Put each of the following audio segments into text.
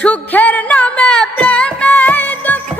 সুখের নামে প্রেমে দুঃখ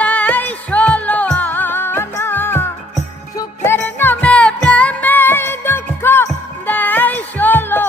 দেয় ষোলো আনা। সুখের নামে প্রেমে দুঃখ দেয় ষোলো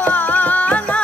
আনা।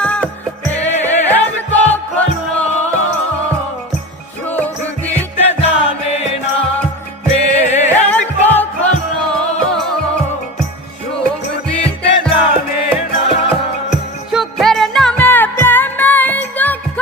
প্রেম কখনো সুখ দিতে জানে না, প্রেম কখনো সুখ দিতে জানে না। সুখের নামে প্রেমে দুঃখ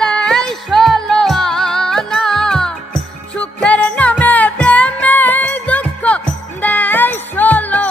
দেয় ষোলো আনা। সুখের নামে প্রেমে দুঃখ দেয় ষোলো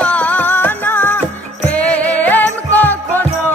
আনা। প্রেম কখনো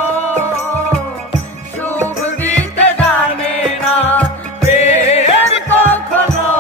সুখ দিতে জানে না, প্রেম কখনো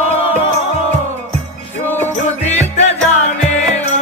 সুখ দিতে জানে না।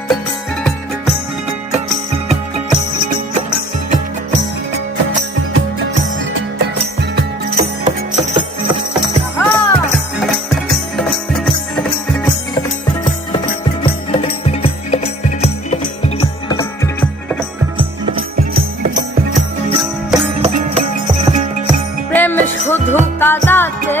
প্রেম শুধু কাঁদাতে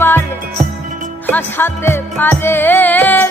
পারে, হাসাতে পারে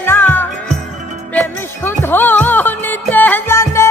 না। প্রেম শুধু নিতে জানে,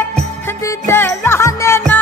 দিতে জানে না।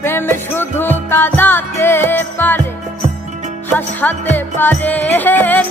প্রেম শুধু কাঁদাতে পারে, হাসাতে পারে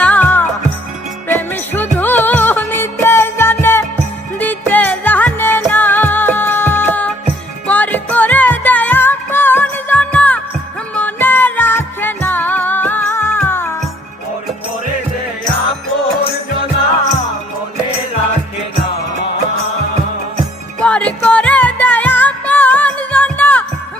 না।